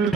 My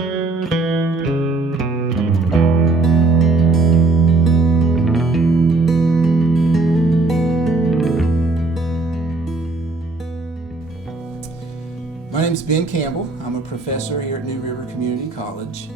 name's Ben Campbell. I'm a professor here at New River Community College.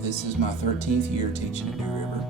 This is my 13th year teaching at New River.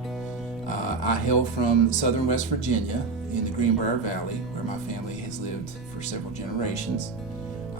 I hail from southern West Virginia in the Greenbrier Valley, where my family has lived for several generations.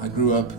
I grew up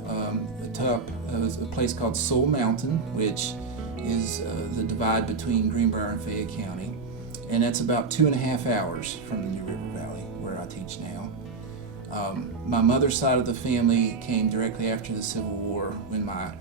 atop a place called Soul Mountain, which is the divide between Greenbrier and Fayette County, and that's about 2.5 hours from the New River Valley, where I teach now. My mother's side of the family came directly after the Civil War, when my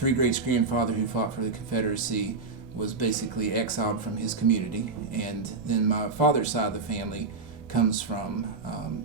great-grandfather, who fought for the Confederacy, was basically exiled from his community. And then my father's side of the family comes from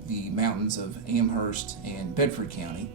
the mountains of Amherst and Bedford County.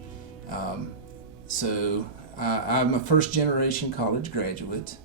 So I'm a first-generation college graduate.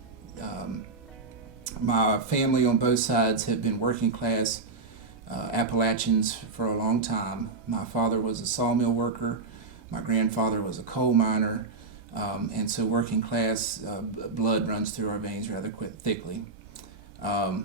My family on both sides have been working class Appalachians for a long time. My father was a sawmill worker. My grandfather was a coal miner. And so working class blood runs through our veins rather thickly. So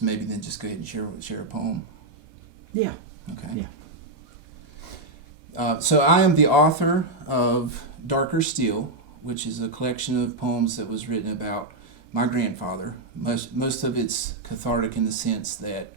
maybe then just go ahead and share a poem. Yeah. Okay. Yeah. So I am the author of Darker Steel, which is a collection of poems that was written about my grandfather. Most of it's cathartic in the sense that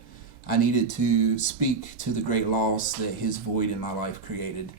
I needed to speak to the great loss that his void in my life created.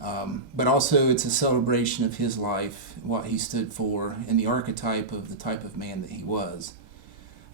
But also it's a celebration of his life, what he stood for, and the archetype of the type of man that he was.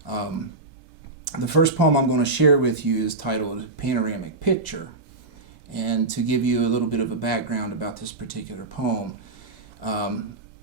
The first poem I'm going to share with you is titled Panoramic Picture. And to give you a little bit of a background about this particular poem,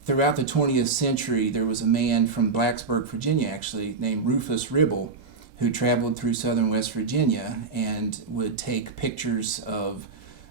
throughout the 20th century, there was a man from Blacksburg, Virginia, actually, named Rufus Ribble, who traveled through southern West Virginia and would take pictures of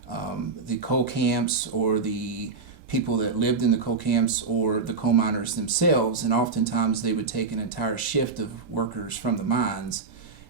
the coal camps or the people that lived in the coal camps or the coal miners themselves. And oftentimes they would take an entire shift of workers from the mines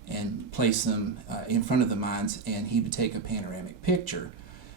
and place them in front of the mines, and he would take a panoramic picture.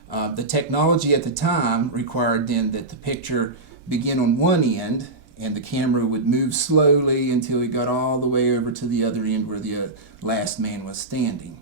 The technology at the time required then that the picture begin on one end, and the camera would move slowly until it got all the way over to the other end where the last man was standing.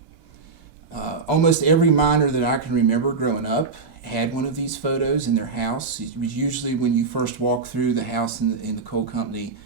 Almost every miner that I can remember growing up had one of these photos in their house. It was usually when you first walk through the house in the coal company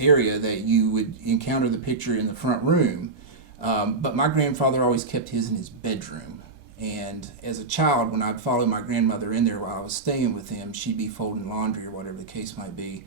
area that you would encounter the picture in the front room. But my grandfather always kept his in his bedroom. And as a child, when I'd follow my grandmother in there while I was staying with him, she'd be folding laundry or whatever the case might be.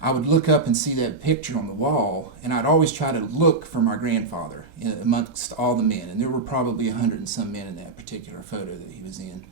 I would look up and see that picture on the wall, and I'd always try to look for my grandfather amongst all the men. And there were probably 100 and some men in that particular photo that he was in.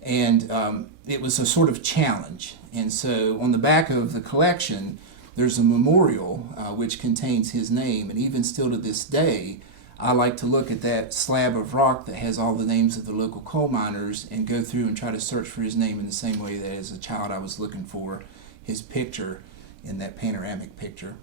And it was a sort of challenge. And so on the back of the collection, there's a memorial which contains his name. And even still to this day, I like to look at that slab of rock that has all the names of the local coal miners and go through and try to search for his name in the same way that as a child I was looking for his picture in that panoramic picture.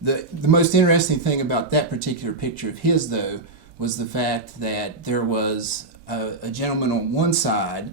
The most interesting thing about that particular picture of his, though, was the fact that there was a gentleman on one side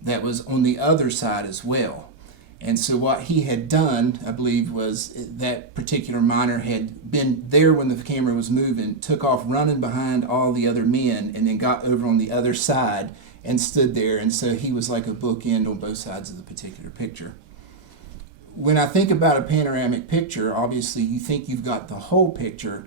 that was on the other side as well. And so what he had done, I believe, was that particular miner had been there when the camera was moving, took off running behind all the other men, and then got over on the other side and stood there. And so he was like a bookend on both sides of the particular picture. When I think about a panoramic picture, obviously you think you've got the whole picture,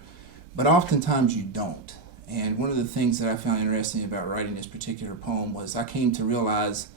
but oftentimes you don't. And one of the things that I found interesting about writing this particular poem was I came to realize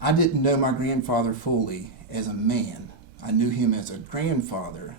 I didn't know my grandfather fully as a man. I knew him as a grandfather,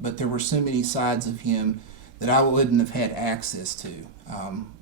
but there were so many sides of him that I wouldn't have had access to.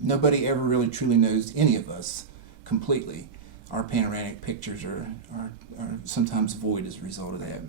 Nobody ever really truly knows any of us completely. Our panoramic pictures are sometimes void as a result of that.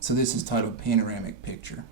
So this is titled Panoramic Picture.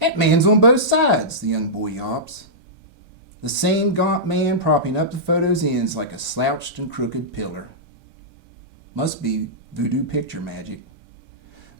That man's on both sides, the young boy yawps. The same gaunt man propping up the photo's ends like a slouched and crooked pillar. Must be voodoo picture magic.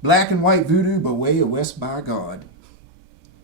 Black and white voodoo, but way west by God.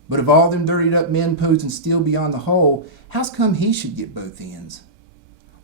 But of all them dirtied up men posing still beyond the hole, how's come he should get both ends?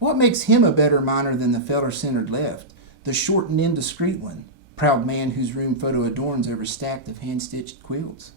What makes him a better miner than the feller-centered left, the short and indiscreet one, proud man whose room photo adorns every stack of hand-stitched quilts?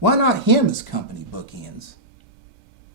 Why not him as company bookends?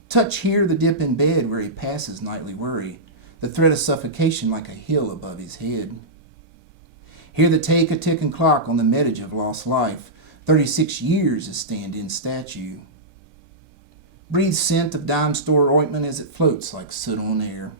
Touch here the dip in bed where he passes nightly worry, the threat of suffocation like a hill above his head. Hear the take a ticking clock on the metage of lost life, 36 years as stand in statue. Breathe scent of dime store ointment as it floats like soot on air.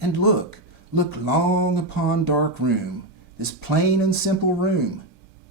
And look long upon dark room, this plain and simple room,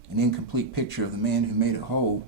an incomplete picture of the man who made it whole.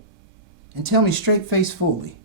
And tell me straight-faced fully,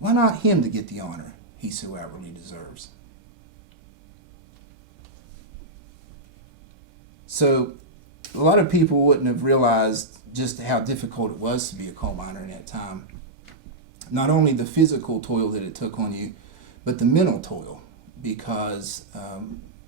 why not him to get the honor he so outwardly deserves? So, a lot of people wouldn't have realized just how difficult it was to be a coal miner in that time. Not only the physical toil that it took on you, but the mental toil, because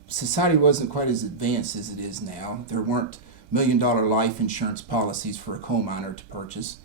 society wasn't quite as advanced as it is now. There weren't $1 million life insurance policies for a coal miner to purchase.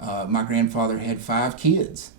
My grandfather had 5 kids,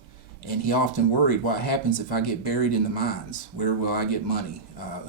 and he often worried, what happens if I get buried in the mines? Where will I get money?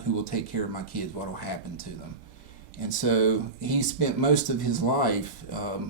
Who will take care of my kids? What will happen to them? And so he spent most of his life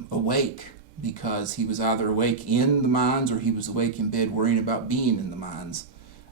awake, because he was either awake in the mines or he was awake in bed worrying about being in the mines.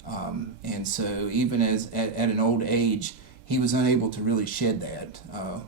And so even at an old age, he was unable to really shed that,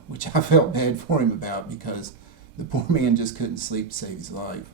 which I felt bad for him about, because the poor man just couldn't sleep to save his life.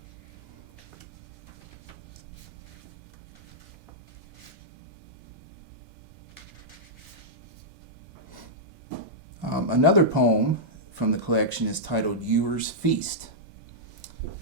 Another poem from the collection is titled Ewer's Feast.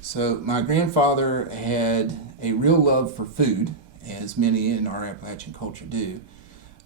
So my grandfather had a real love for food, as many in our Appalachian culture do.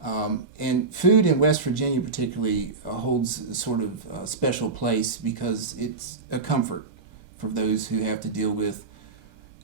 And food in West Virginia particularly holds a sort of special place, because it's a comfort for those who have to deal with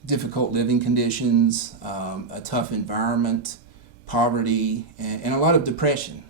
difficult living conditions, a tough environment, poverty, and a lot of depression.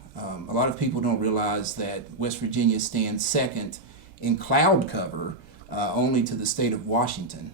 A lot of people don't realize that West Virginia stands second in cloud cover, only to the state of Washington.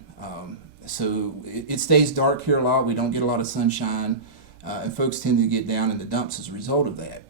So it stays dark here a lot. We don't get a lot of sunshine, and folks tend to get down in the dumps as a result of that.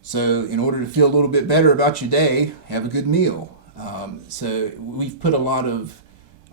So in order to feel a little bit better about your day, have a good meal. So we've put a lot of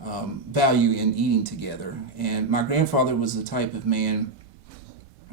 value in eating together. And my grandfather was the type of man,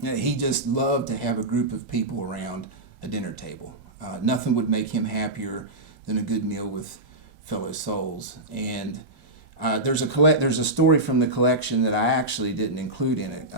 he just loved to have a group of people around a dinner table. Nothing would make him happier than a good meal with fellow souls. And there's a story from the collection that I actually didn't include in it,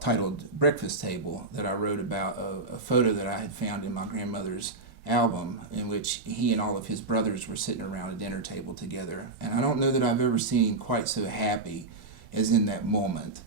titled Breakfast Table, that I wrote about a photo that I had found in my grandmother's album, in which he and all of his brothers were sitting around a dinner table together. And I don't know that I've ever seen him quite so happy as in that moment.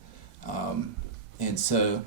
And so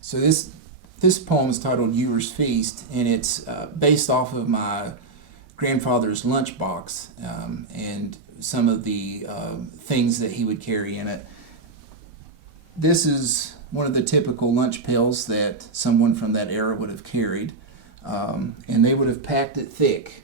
this poem is titled Ewer's Feast, and it's based off of my grandfather's lunchbox, and some of the things that he would carry in it. This is one of the typical lunch pails that someone from that era would have carried, and they would have packed it thick.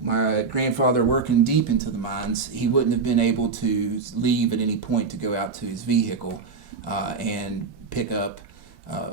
My grandfather, working deep into the mines, he wouldn't have been able to leave at any point to go out to his vehicle and pick up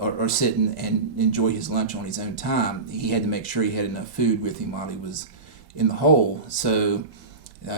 or sit and enjoy his lunch on his own time. He had to make sure he had enough food with him while he was in the hole. So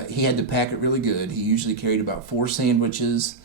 he had to pack it really good. He usually carried about 4 sandwiches,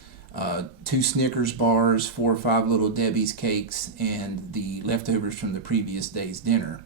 2 Snickers bars, 4 or 5 Little Debbie's cakes, and the leftovers from the previous day's dinner.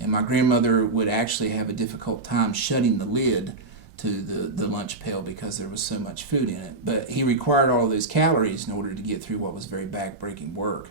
And my grandmother would actually have a difficult time shutting the lid to the lunch pail because there was so much food in it. But he required all of those calories in order to get through what was very back-breaking work.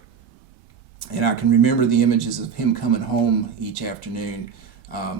And I can remember the images of him coming home each afternoon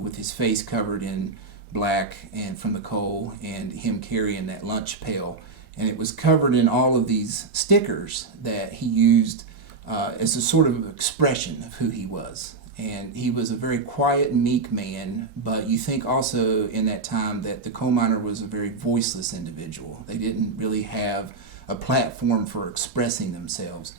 with his face covered in black and from the coal, and him carrying that lunch pail. And it was covered in all of these stickers that he used as a sort of expression of who he was. And he was a very quiet, meek man, but you think also in that time that the coal miner was a very voiceless individual. They didn't really have a platform for expressing themselves.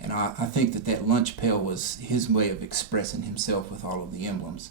And I think that lunch pail was his way of expressing himself with all of the emblems.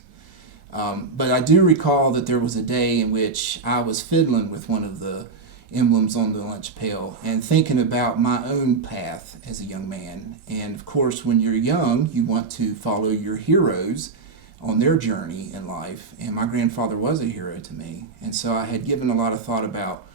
But I do recall that there was a day in which I was fiddling with one of the emblems on the lunch pail and thinking about my own path as a young man. And of course, when you're young, you want to follow your heroes on their journey in life. And my grandfather was a hero to me. And so I had given a lot of thought about,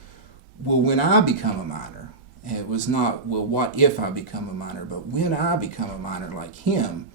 well, when I become a miner, it was not, well, what if I become a miner, but when I become a miner like him,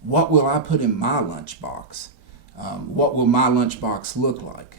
what will I put in my lunchbox? What will my lunchbox look like?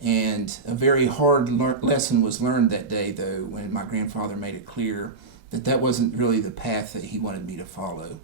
And a very hard lesson was learned that day, though, when my grandfather made it clear that that wasn't really the path that he wanted me to follow.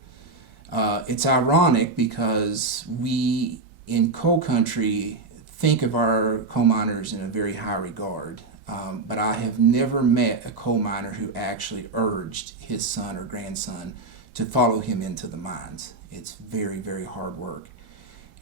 It's ironic because we in coal country think of our coal miners in a very high regard, but I have never met a coal miner who actually urged his son or grandson to follow him into the mines. It's very, very hard work.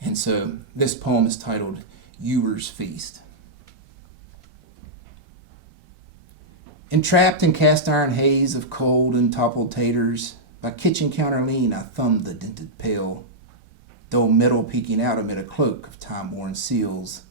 And so this poem is titled Ewer's Feast. Entrapped in cast iron haze of cold and toppled taters, by kitchen counter lean I thumbed the dented pail, dull metal peeking out amid a cloak of time-worn seals.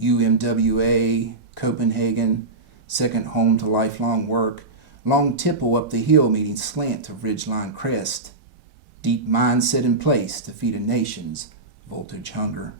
UMWA, Copenhagen, second home to lifelong work, long tipple up the hill meeting slant of ridgeline crest, deep mind set in place to feed a nation's voltage hunger.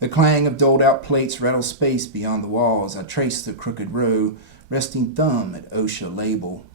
The clang of doled-out plates rattled space beyond the walls. I traced the crooked row, resting thumb at OSHA label.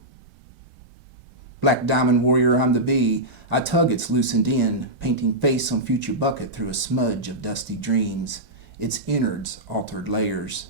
Black diamond warrior I'm to be, I tug its loosened end, painting face on future bucket through a smudge of dusty dreams, its innards altered layers.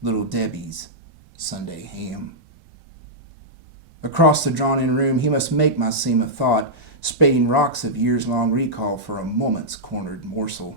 Little Debbie's Sunday ham. Across the drawn-in room, he must make my seam of thought, spading rocks of years-long recall for a moment's cornered morsel.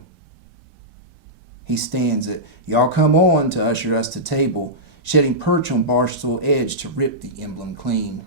He stands at "Y'all come on" to usher us to table, shedding perch on barstool edge to rip the emblem clean.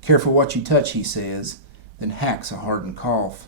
Careful what you touch, he says, then hacks a hardened cough.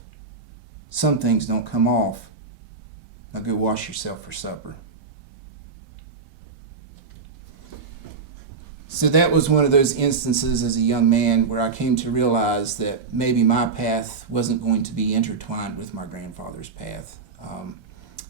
Some things don't come off. Now go wash yourself for supper. So that was one of those instances as a young man where I came to realize that maybe my path wasn't going to be intertwined with my grandfather's path.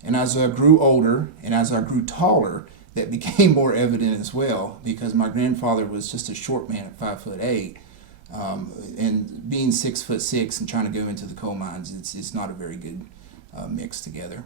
And as I grew older and as I grew taller, that became more evident as well, because my grandfather was just a short man at 5'8", and being 6'6" and trying to go into the coal mines, it's not a very good mix together.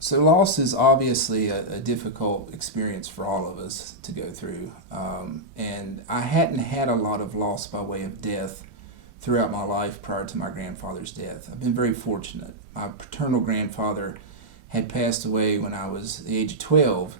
So loss is obviously a difficult experience for all of us to go through, and I hadn't had a lot of loss by way of death throughout my life prior to my grandfather's death. I've been very fortunate. My paternal grandfather had passed away when I was the age of 12,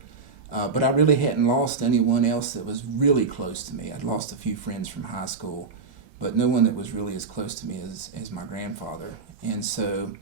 but I really hadn't lost anyone else that was really close to me. I'd lost a few friends from high school, but no one that was really as close to me as my grandfather. And so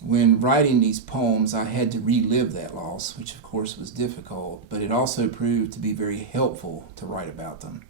when writing these poems, I had to relive that loss, which of course was difficult, but it also proved to be very helpful to write about them.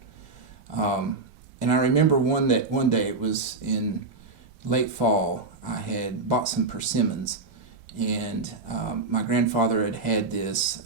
And I remember one day, it was in late fall, I had bought some persimmons, and my grandfather had this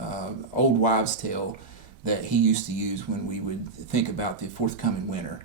old wives' tale that he used to use when we would think about the forthcoming winter.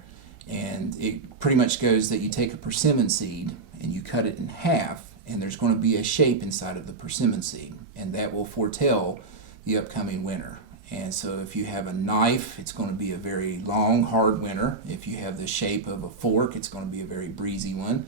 And it pretty much goes that you take a persimmon seed and you cut it in half, and there's going to be a shape inside of the persimmon seed, and that will foretell the upcoming winter. And so if you have a knife, it's going to be a very long, hard winter. If you have the shape of a fork, it's going to be a very breezy one.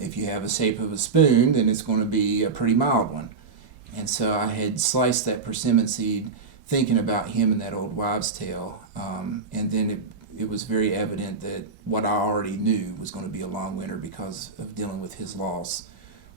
If you have a shape of a spoon, then it's going to be a pretty mild one. And so I had sliced that persimmon seed thinking about him and that old wives' tale, and then it was very evident that what I already knew was going to be a long winter because of dealing with his loss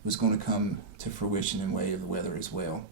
was going to come to fruition in way of the weather as well.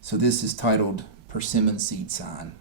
So this is titled Persimmon Seed Sign.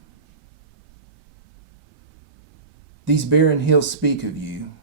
These barren hills speak of you.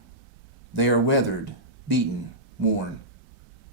They are weathered, beaten, worn,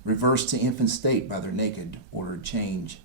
reversed to infant state by their naked, ordered change.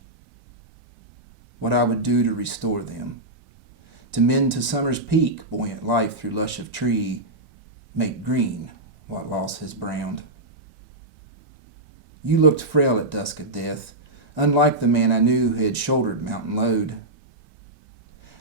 What I would do to restore them, to mend to summer's peak buoyant life through lush of tree, make green what loss has browned. You looked frail at dusk of death, unlike the man I knew who had shouldered mountain load.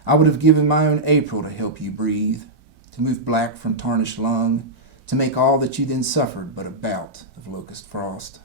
I would have given my own April to help you breathe, to move black from tarnished lung, to make all that you then suffered but a bout of locust frost.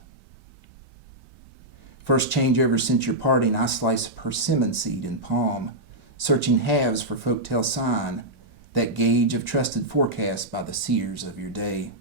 First changeover since your parting, I slice persimmon seed in palm, searching halves for folktale sign, that gauge of trusted forecast by the seers of your day.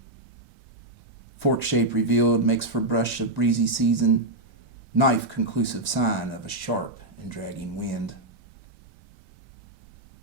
Fork shape revealed makes for brush of breezy season, knife conclusive sign of a sharp and dragging wind.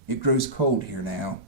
It grows cold here now,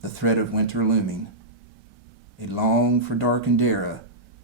the threat of winter looming, a long for darkened era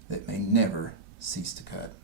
that may never cease to cut.